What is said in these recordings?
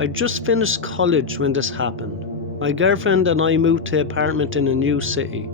I'd just finished college when this happened. My girlfriend and I moved to an apartment in a new city.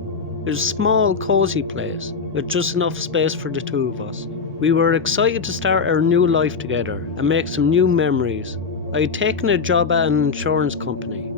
It was a small, cosy place, with just enough space for the two of us. We were excited to start our new life together and make some new memories. I had taken a job at an insurance company.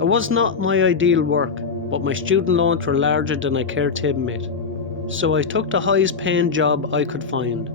It was not my ideal work, but my student loans were larger than I cared to admit. So I took the highest paying job I could find.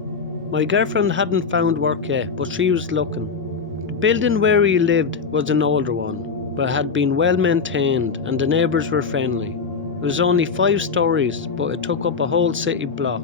My girlfriend hadn't found work yet, but she was looking. The building where we lived was an older one, but had been well maintained and the neighbours were friendly. It was only 5 stories, but it took up a whole city block.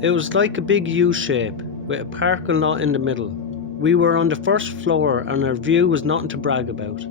It was like a big U shape, with a parking lot in the middle. We were on the first floor and our view was nothing to brag about.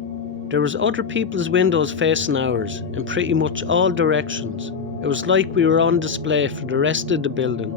There was other people's windows facing ours in pretty much all directions. It was like we were on display for the rest of the building.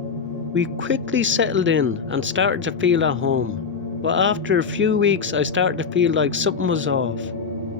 We quickly settled in and started to feel at home, but after a few weeks I started to feel like something was off.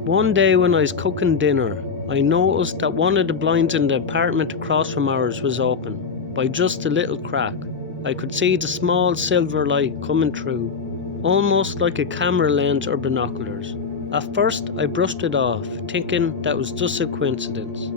One day when I was cooking dinner, I noticed that one of the blinds in the apartment across from ours was open, by just a little crack. I could see the small silver light coming through, almost like a camera lens or binoculars. At first I brushed it off, thinking that was just a coincidence.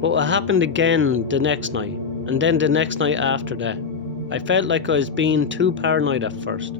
But it happened again the next night, and then the next night after that. I felt like I was being too paranoid at first.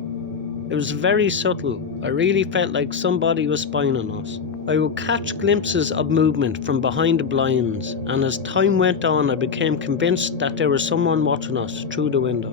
It was very subtle. I really felt like somebody was spying on us. I would catch glimpses of movement from behind the blinds, and as time went on I became convinced that there was someone watching us through the window.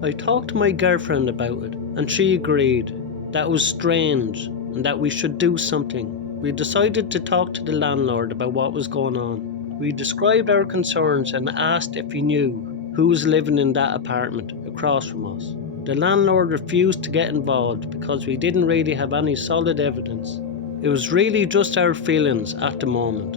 I talked to my girlfriend about it, and she agreed that it was strange and that we should do something. We decided to talk to the landlord about what was going on. We described our concerns and asked if he knew who was living in that apartment across from us. The landlord refused to get involved because we didn't really have any solid evidence. It was really just our feelings at the moment.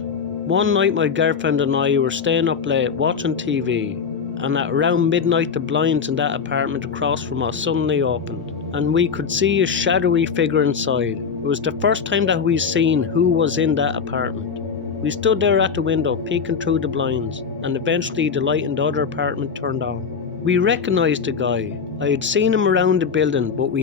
One night my girlfriend and I were staying up late watching TV, and at around midnight the blinds in that apartment across from us suddenly opened, and we could see a shadowy figure inside. It was the first time that we'd seen who was in that apartment. We stood there at the window peeking through the blinds, and eventually the light in the other apartment turned on. We recognised the guy. I had seen him around the building, but we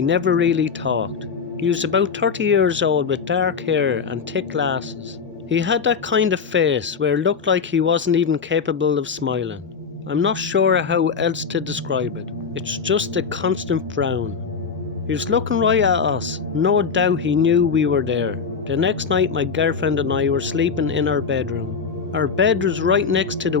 never really talked. He was about 30 years old with dark hair and thick glasses. He had that kind of face where it looked like he wasn't even capable of smiling. I'm not sure how else to describe it. It's just a constant frown. He was looking right at us. No doubt he knew we were there. The next night my girlfriend and I were sleeping in our bedroom. Our bed was right next to the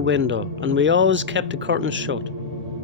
window and we always kept the curtains shut.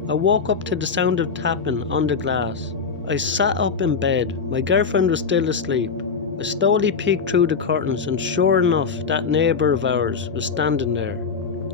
I woke up to the sound of tapping on the glass. I sat up in bed. My girlfriend was still asleep. I slowly peeked through the curtains and sure enough that neighbour of ours was standing there.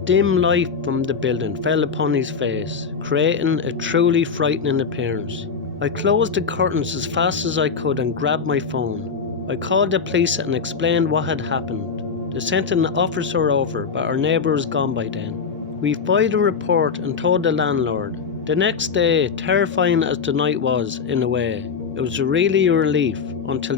Dim light from the building fell upon his face, creating a truly frightening appearance. I closed the curtains as fast as I could and grabbed my phone. I called the police and explained what had happened. They sent an officer over, but our neighbour was gone by then. We filed a report and told the landlord. The next day, terrifying as the night was in a way, it was really a relief. Until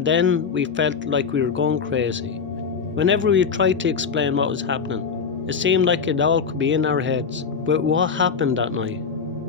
then, we felt like we were going crazy. Whenever we tried to explain what was happening, it seemed like it all could be in our heads. But what happened that night?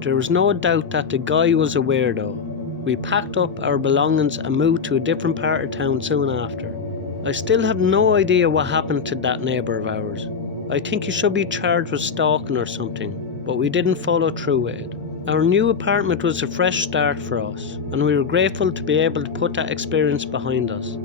There was no doubt that the guy was a weirdo. We packed up our belongings and moved to a different part of town soon after. I still have no idea what happened to that neighbour of ours. I think he should be charged with stalking or something, but we didn't follow through with it. Our new apartment was a fresh start for us, and we were grateful to be able to put that experience behind us.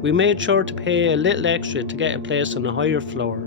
We made sure to pay a little extra to get a place on a higher floor.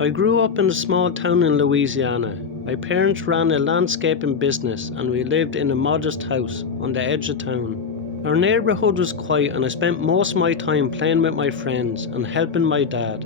I grew up in a small town in Louisiana. My parents ran a landscaping business and we lived in a modest house on the edge of town. Our neighbourhood was quiet and I spent most of my time playing with my friends and helping my dad.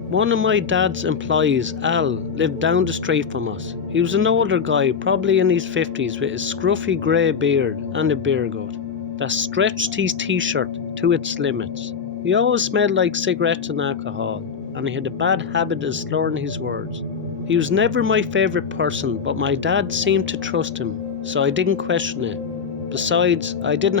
One of my dad's employees, Al, lived down the street from us. He was an older guy, probably in his 50s, with a scruffy grey beard and a beer gut that stretched his t-shirt to its limits. He always smelled like cigarettes and alcohol, and he had a bad habit of slurring his words. He was never my favourite person, but my dad seemed to trust him, so I didn't question it. Besides, I didn't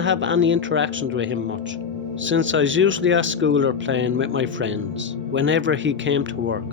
have any interactions with him much, since I was usually at school or playing with my friends whenever he came to work.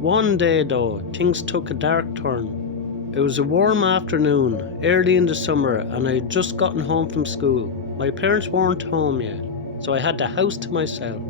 One day though, things took a dark turn. It was a warm afternoon, early in the summer, and I had just gotten home from school. My parents weren't home yet, so I had the house to myself.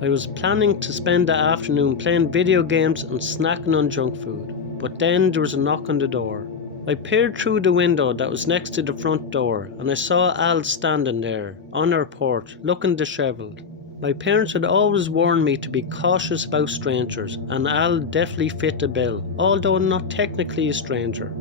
I was planning to spend the afternoon playing video games and snacking on junk food, but then there was a knock on the door. I peered through the window that was next to the front door, and I saw Al standing there, on our porch, looking dishevelled. My parents had always warned me to be cautious about strangers, and Al definitely fit the bill, although not technically a stranger.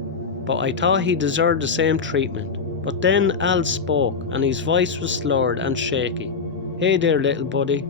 But I thought he deserved the same treatment. But then Al spoke, and his voice was slurred and shaky. "Hey there, little buddy.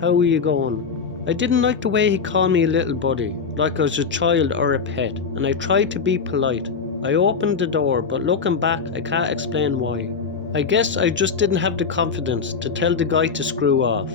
How are you going?" I didn't like the way he called me a little buddy, like I was a child or a pet, and I tried to be polite. I opened the door, but looking back, I can't explain why. I guess I just didn't have the confidence to tell the guy to screw off.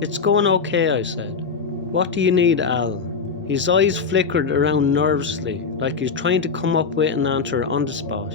"It's going okay," I said. "What do you need, Al?" His eyes flickered around nervously, like he's trying to come up with an answer on the spot.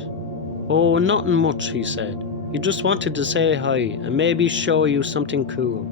"Oh, nothing much," he said. "He just wanted to say hi and maybe show you something cool."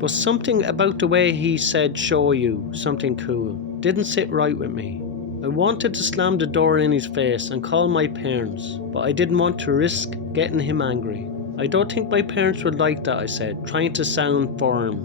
But something about the way he said "show you something cool" didn't sit right with me. I wanted to slam the door in his face and call my parents, but I didn't want to risk getting him angry. "I don't think my parents would like that," I said, trying to sound firm,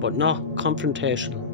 but not confrontational.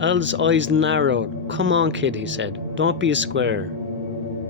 Al's eyes narrowed. "Come on, kid," he said. "Don't be a square.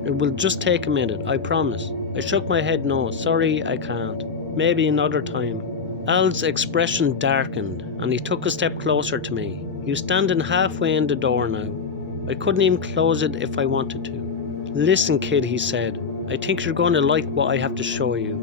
It will just take a minute, I promise." I shook my head no. "Sorry, I can't. Maybe another time." Al's expression darkened, and he took a step closer to me. He was standing halfway in the door now. I couldn't even close it if I wanted to. "Listen, kid," he said. "I think you're going to like what I have to show you.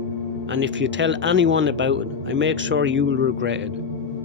And if you tell anyone about it, I make sure you will regret it."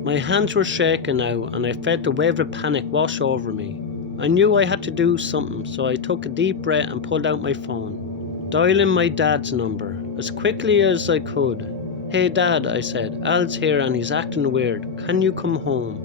My hands were shaking now, and I felt a wave of panic wash over me. I knew I had to do something, so I took a deep breath and pulled out my phone, dialing my dad's number as quickly as I could. "Hey Dad," I said, "Al's here and he's acting weird. Can you come home?"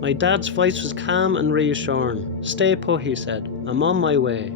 My dad's voice was calm and reassuring. "Stay put," he said. "I'm on my way."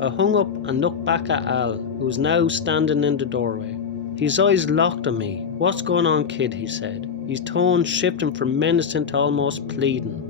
I hung up and looked back at Al, who was now standing in the doorway. His eyes locked on me. "What's going on, kid?" he said, his tone shifting from menacing to almost pleading.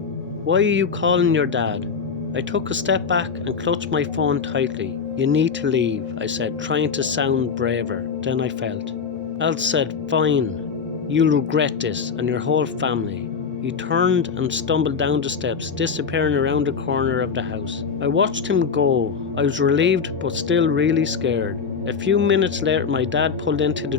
"Why are you calling your dad?" I took a step back and clutched my phone tightly. "You need to leave," I said, trying to sound braver than I felt. Al said, "Fine. You'll regret this, and your whole family." He turned and stumbled down the steps, disappearing around the corner of the house. I watched him go. I was relieved, but still really scared. A few minutes later, my dad pulled into the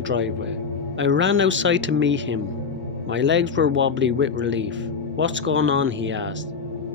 driveway. I ran outside to meet him. My legs were wobbly with relief. "What's going on?" he asked.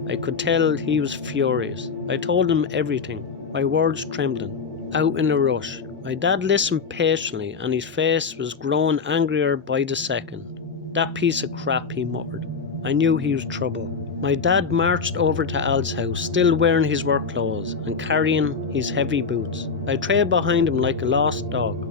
I could tell he was furious. I told him everything, my words trembling, out in a rush. My dad listened patiently, and his face was growing angrier by the second. "That piece of crap," he muttered. I knew he was trouble. My dad marched over to Al's house, still wearing his work clothes and carrying his heavy boots. I trailed behind him like a lost dog.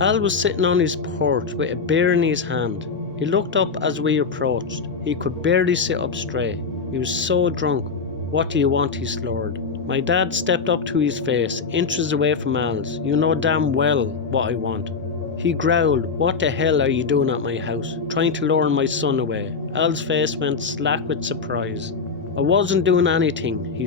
Al was sitting on his porch with a beer in his hand. He looked up as we approached. He could barely sit up straight. He was so drunk. "What do you want?" he slurred. My dad stepped up to his face, inches away from Al's. "You know damn well what I want." He growled, "What the hell are you doing at my house? Trying to lure my son away?" Al's face went slack with surprise. "I wasn't doing anything," he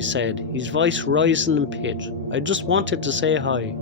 said, his voice rising in pitch. "I just wanted to say hi."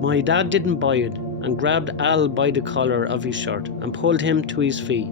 My dad didn't buy it and grabbed Al by the collar of his shirt and pulled him to his feet.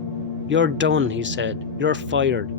"You're done," he said. "You're fired.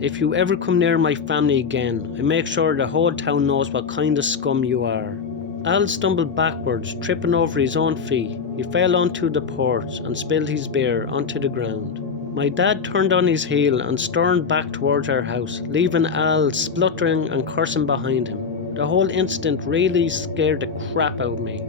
If you ever come near my family again, I make sure the whole town knows what kind of scum you are." Al stumbled backwards, tripping over his own feet. He fell onto the porch and spilled his beer onto the ground. My dad turned on his heel and stormed back towards our house, leaving Al spluttering and cursing behind him. The whole incident really scared the crap out of me.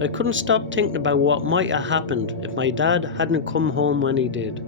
I couldn't stop thinking about what might have happened if my dad hadn't come home when he did.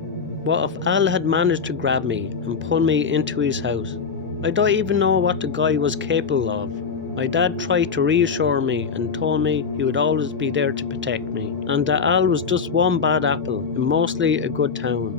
What if Al had managed to grab me and pull me into his house? I don't even know what the guy was capable of. My dad tried to reassure me and told me he would always be there to protect me, and that Al was just one bad apple in mostly a good town.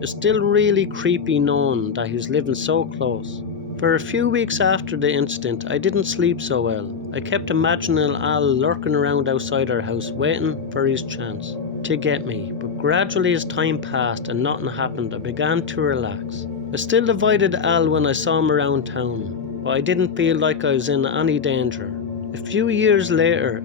It's still really creepy knowing that he was living so close. For a few weeks after the incident, I didn't sleep so well. I kept imagining Al lurking around outside our house, waiting for his chance to get me, but gradually as time passed and nothing happened, I began to relax. I still avoided Al when I saw him around town, but I didn't feel like I was in any danger. A few years later,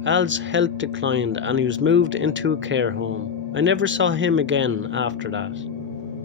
Al's health declined and he was moved into a care home. I never saw him again after that.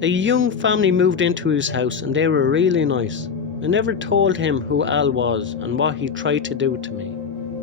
A young family moved into his house and they were really nice. I never told him who Al was and what he tried to do to me.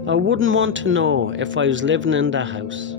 I wouldn't want to know if I was living in that house.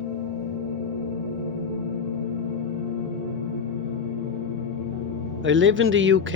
I live in the UK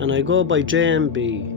and I go by JMB.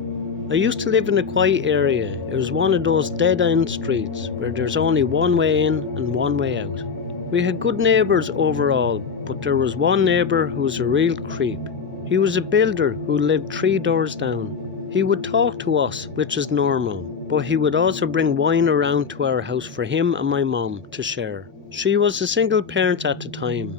I used to live in a quiet area. It was one of those dead-end streets where there's only one way in and one way out. We had good neighbours overall, but there was one neighbour who was a real creep. He was a builder who lived 3 doors down. He would talk to us, which is normal, but he would also bring wine around to our house for him and my mum to share. She was a single parent at the time,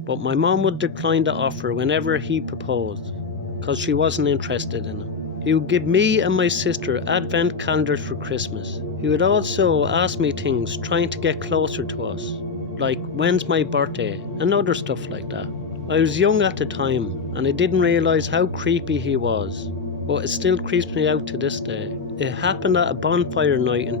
but my mum would decline the offer whenever he proposed, because she wasn't interested in it. He would give me and my sister advent calendars for Christmas. He would also ask me things trying to get closer to us, like when's my birthday and other stuff like that. I was young at the time and I didn't realise how creepy he was, but it still creeps me out to this day. It happened at a bonfire night in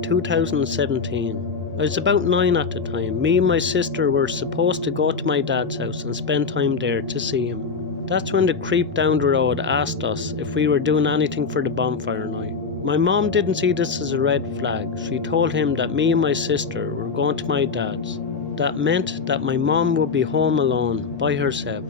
2017. I was about 9 at the time. Me and my sister were supposed to go to my dad's house and spend time there to see him. That's when the creep down the road asked us if we were doing anything for the bonfire night. My mom didn't see this as a red flag. She told him that me and my sister were going to my dad's. That meant that my mom would be home alone by herself.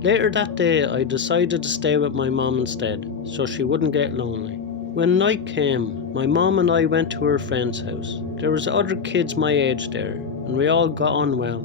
Later that day I decided to stay with my mom instead, so she wouldn't get lonely. When night came, my mom and I went to her friend's house. There was other kids my age there, and we all got on well.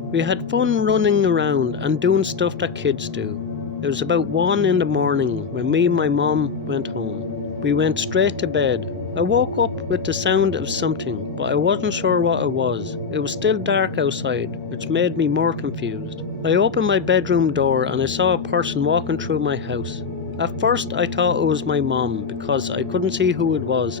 We had fun running around and doing stuff that kids do. It was about 1 in the morning when me and my mom went home. We went straight to bed. I woke up with the sound of something, but I wasn't sure what it was. It was still dark outside, which made me more confused. I opened my bedroom door and I saw a person walking through my house. At first I thought it was my mom because I couldn't see who it was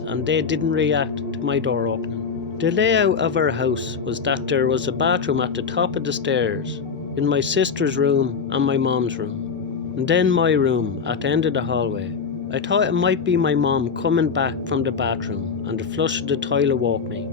and they didn't react to my door opening. The layout of our house was that there was a bathroom at the top of the stairs, in my sister's room and my mom's room, and then my room at the end of the hallway. I thought it might be my mom coming back from the bathroom and the flush of the toilet woke me.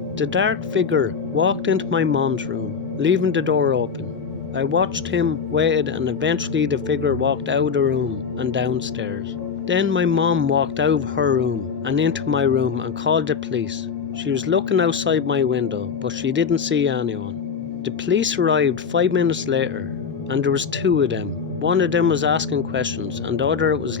The dark figure walked into my mom's room, leaving the door open. I watched him, waited, and eventually the figure walked out of the room and downstairs. Then my mom walked out of her room and into my room and called the police. She was looking outside my window, but she didn't see anyone. The police arrived 5 minutes later, and there was 2 of them. One of them was asking questions and the other was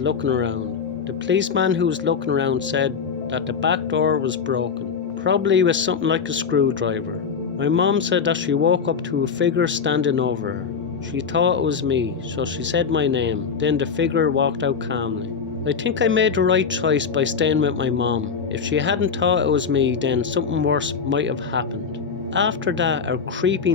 looking around. The policeman who was looking around said that the back door was broken, probably with something like a screwdriver. My mom said that she woke up to a figure standing over her. She thought it was me, so she said my name, then the figure walked out calmly. I think I made the right choice by staying with my mom. If she hadn't thought it was me, then something worse might have happened. After that, our creepy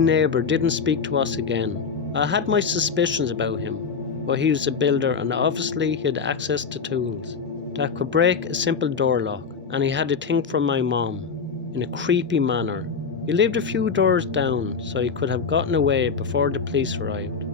neighbour didn't speak to us again. I had my suspicions about him, but he was a builder and obviously he had access to tools that could break a simple door lock, and he had a thing from my mom in a creepy manner. He lived a few doors down, so he could have gotten away before the police arrived.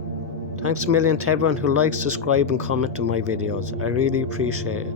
Thanks a million to everyone who likes, subscribe and comment on my videos. I really appreciate it.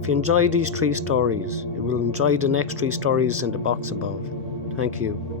If you enjoy these 3 stories, you will enjoy the next 3 stories in the box above. Thank you.